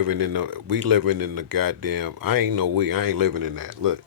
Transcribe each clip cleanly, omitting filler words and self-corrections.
We living in the goddamn. I ain't living in that. Look,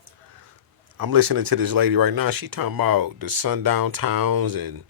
I'm listening to this lady right now. She talking about the sundown towns and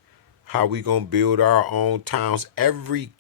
how we gonna build our own towns. Every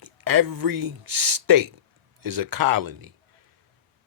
state is a colony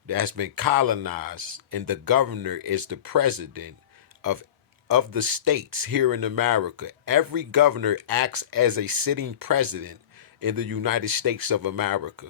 that has been colonized, and the governor is the president of the states here in America. Every governor acts as a sitting president in the United States of America.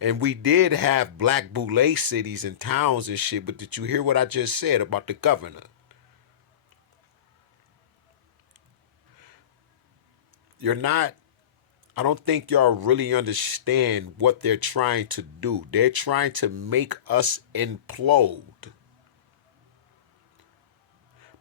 And we did have black boule cities and towns and shit, but did you hear what I just said about the governor? You're not, I don't think y'all really understand what they're trying to do. They're trying to make us implode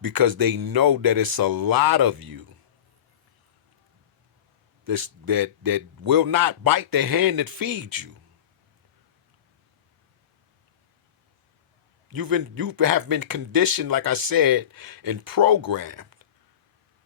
because they know that it's a lot of you that will not bite the hand that feeds you. You have been conditioned, like I said, and programmed.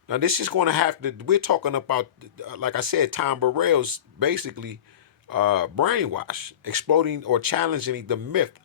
Now this is going to have to. We're talking about, like I said, Tom Burrell's basically brainwash, exploding or challenging the myth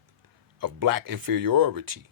of black inferiority.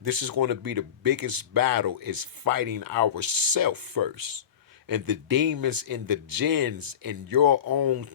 This is going to be the biggest battle. Is fighting ourself first, and the demons and the jinns in your own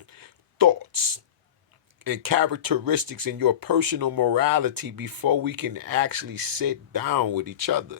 thoughts and characteristics in your personal morality before we can actually sit down with each other.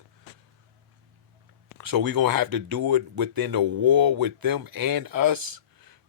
So we're going to have to do it within a war with them and us.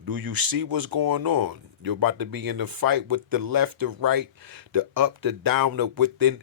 Do you see what's going on? You're about to be in the fight with the left, the right, the up, the down, the within,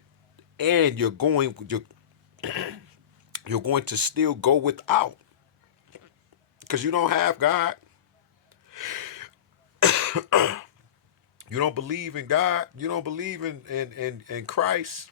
and you're going to still go without because you don't have God. You don't believe in God. You don't believe in Christ,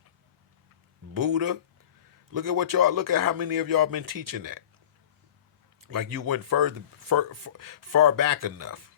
Buddha. Look at how many of y'all been teaching that. Like you went far back enough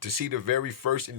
to see the very first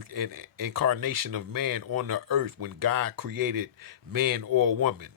incarnation of man on the earth when God created man or woman.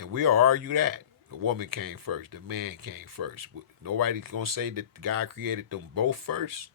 And we'll argue that. The woman came first, the man came first. Nobody's going to say that God created them both first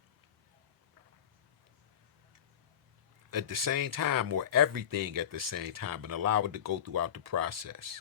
at the same time or everything at the same time and allow it to go throughout the process.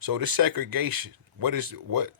So the segregation, what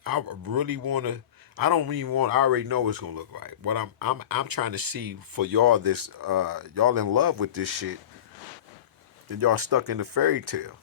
I really want to, I don't even want. I already know what it's gonna look like. What I'm trying to see for y'all this, y'all in love with this shit, and y'all stuck in the fairy tale.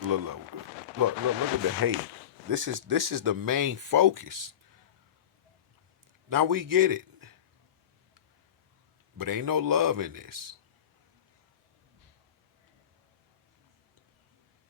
Look, look, look at the hate. This is the main focus. Now we get it, but ain't no love in this.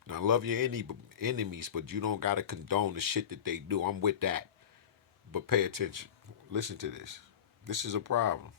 Now love your enemies, but you don't gotta condone the shit that they do. I'm with that, but pay attention. Listen to this. This is a problem.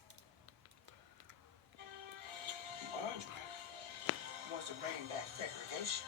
Wants to bring back segregation.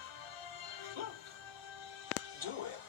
Do it.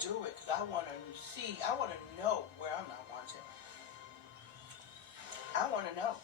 Do it, because I want to see, I want to know where I'm not wanted. I want to know.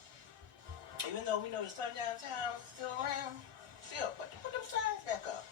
Even though we know the sundown town is still around, still, but put them signs back up.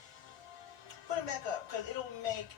Put them back up, because it'll make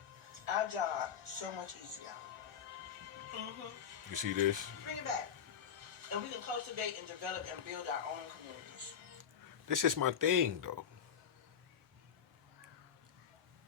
our job so much easier. Mm-hmm. You see this? Bring it back. And we can cultivate and develop and build our own communities. This is my thing, though.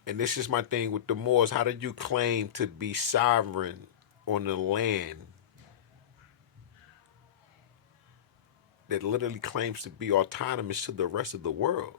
And this is my thing with the Moors. How do you claim to be sovereign on the land that literally claims to be autonomous to the rest of the world?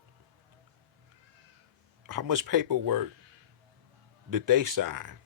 How much paperwork did they sign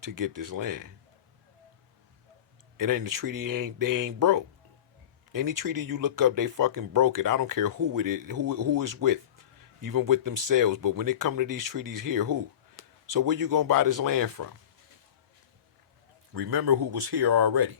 to get this land? It ain't the treaty. They ain't broke. Any treaty you look up, they fucking broke it. I don't care who it is, who is with, even with themselves. But when it come to these treaties here, who? So where you gonna buy this land from? Remember who was here already.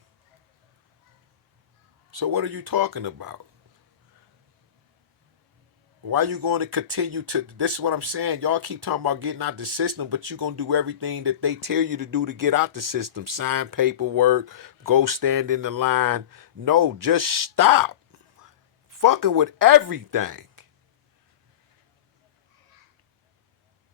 So what are you talking about? Why are you going to continue to, this is what I'm saying, y'all keep talking about getting out the system, but you going to do everything that they tell you to do to get out the system. Sign paperwork, go stand in the line. No, just stop fucking with everything.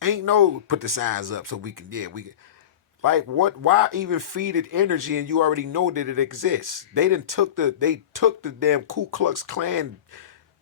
Ain't no put the signs up so we can, yeah, we can. Like what? Why even feed it energy and you already know that it exists? They took the damn Ku Klux Klan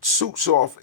suits off,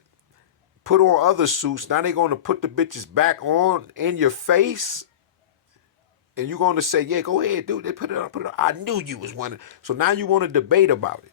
put on other suits. Now they gonna put the bitches back on in your face, and you gonna say, yeah, go ahead, dude. They put it on, put it on. I knew you was one. So now you want to debate about it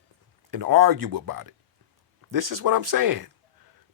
and argue about it. This is what I'm saying.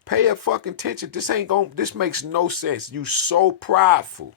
Pay a fucking attention. This ain't going. This makes no sense. You so prideful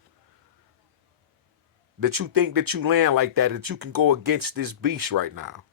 that you think that you land like that you can go against this beast right now.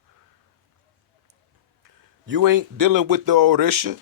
You ain't dealing with the Orisha.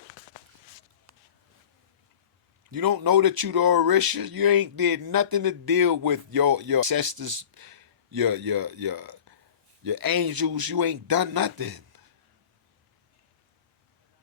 You don't know that you the Orisha. You ain't did nothing to deal with your ancestors, your angels. You ain't done nothing.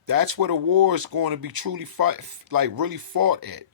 That's where the war is going to be truly fight, like really fought at.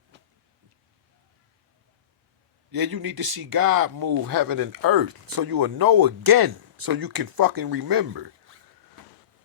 Yeah, you need to see God move heaven and earth so you will know again, so you can fucking remember.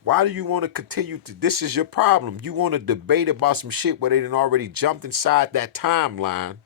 Why do you want to continue to? This is your problem. You want to debate about some shit where they done already jumped inside that timeline,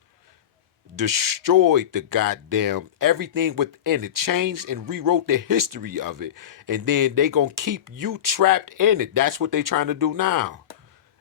destroyed the goddamn everything within it, changed and rewrote the history of it, and then they gonna keep you trapped in it. That's what they trying to do now.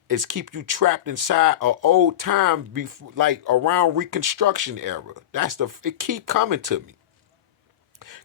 Is keep you trapped inside a old time before, like around Reconstruction era. That's the it keep coming to me,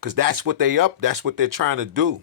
cause that's what they up. That's what they're trying to do.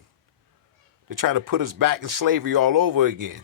They're trying to put us back in slavery all over again.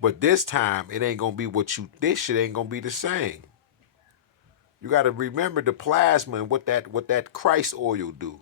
But this time it ain't gonna be what you. This shit ain't gonna be the same. You got to remember the plasma and what that Christ oil do.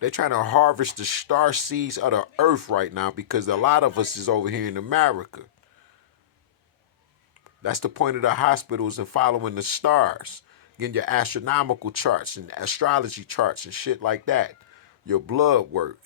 They're trying to harvest the star seeds of the earth right now because a lot of us is over here in America. That's the point of the hospitals and following the stars, getting your astronomical charts and astrology charts and shit like that, your blood work,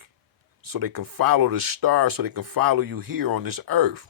so they can follow the stars, so they can follow you here on this earth.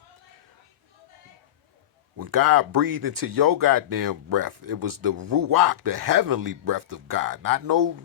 When God breathed into your goddamn breath, it was the ruach, the heavenly breath of God. Not no,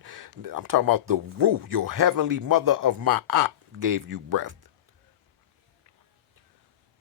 I'm talking about the ruh, your heavenly mother of Ma'at gave you breath.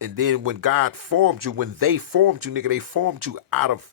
And then when God formed you, when they formed you, nigga, they formed you out of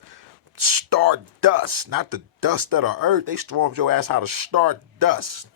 star dust, not the dust of the earth. They stormed your ass out of star dust.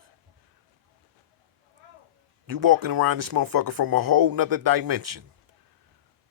You walking around this motherfucker from a whole nother dimension.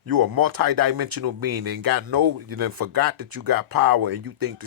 You a multi-dimensional being and got no, you then forgot that you got power and you think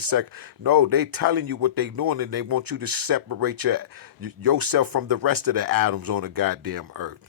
no, they telling you what they doing and they want you to separate yourself from the rest of the atoms on the goddamn earth.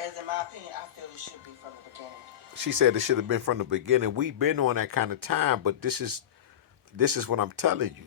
As in my opinion, I feel it should be from the beginning. She said it should have been from the beginning. We've been on that kind of time, but this is what I'm telling you.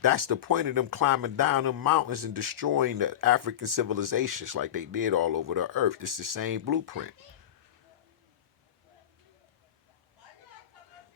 That's the point of them climbing down them mountains and destroying the African civilizations like they did all over the earth. It's the same blueprint.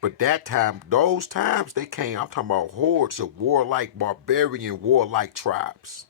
But that time, those times, they came, I'm talking about hordes of warlike, barbarian, warlike tribes.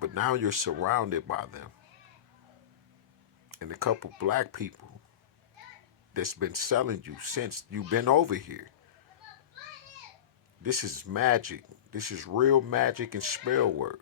But now you're surrounded by them. And a couple black people that's been selling you since you've been over here. This is magic. This is real magic and spell work.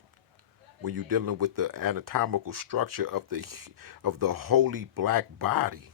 When you're dealing with the anatomical structure of the holy black body.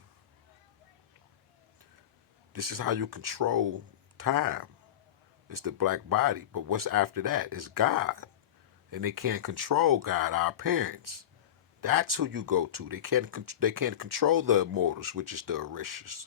This is how you control time. It's the black body. But what's after that? It's God. And they can't control God, our parents. That's who you go to. They can't control the immortals, which is the Orishas,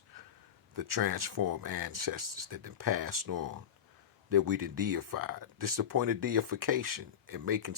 the transformed ancestors that then passed on, that we done deified. This is the point of deification and making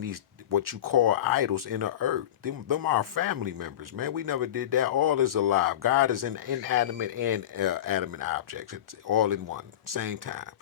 these what you call idols in the earth. Them are family members, man. We never did that. All is alive. God is in inanimate and animate objects. It's all in one, same time,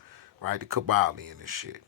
right? The Kabbalion and shit,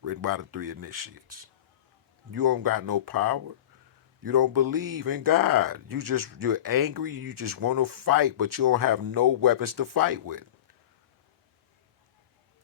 written by the three initiates. You don't got no power. You don't believe in God. You're angry. You just want to fight, but you don't have no weapons to fight with.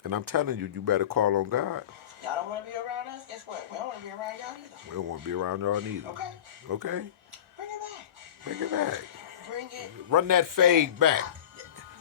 And I'm telling you, you better call on God. Y'all don't want to be around us? Guess what? We don't want to be around y'all either. We don't want to be around y'all neither. Okay. Okay? Bring it back. Bring it back. Bring it. Run that fade back.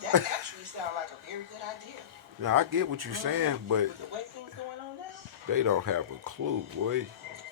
That actually sounds like a very good idea. Now, I get what you're saying, but With the way things going on now. they don't have a clue, boy.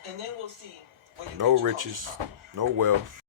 And then we'll see Where you no get your clothes riches, from? no wealth.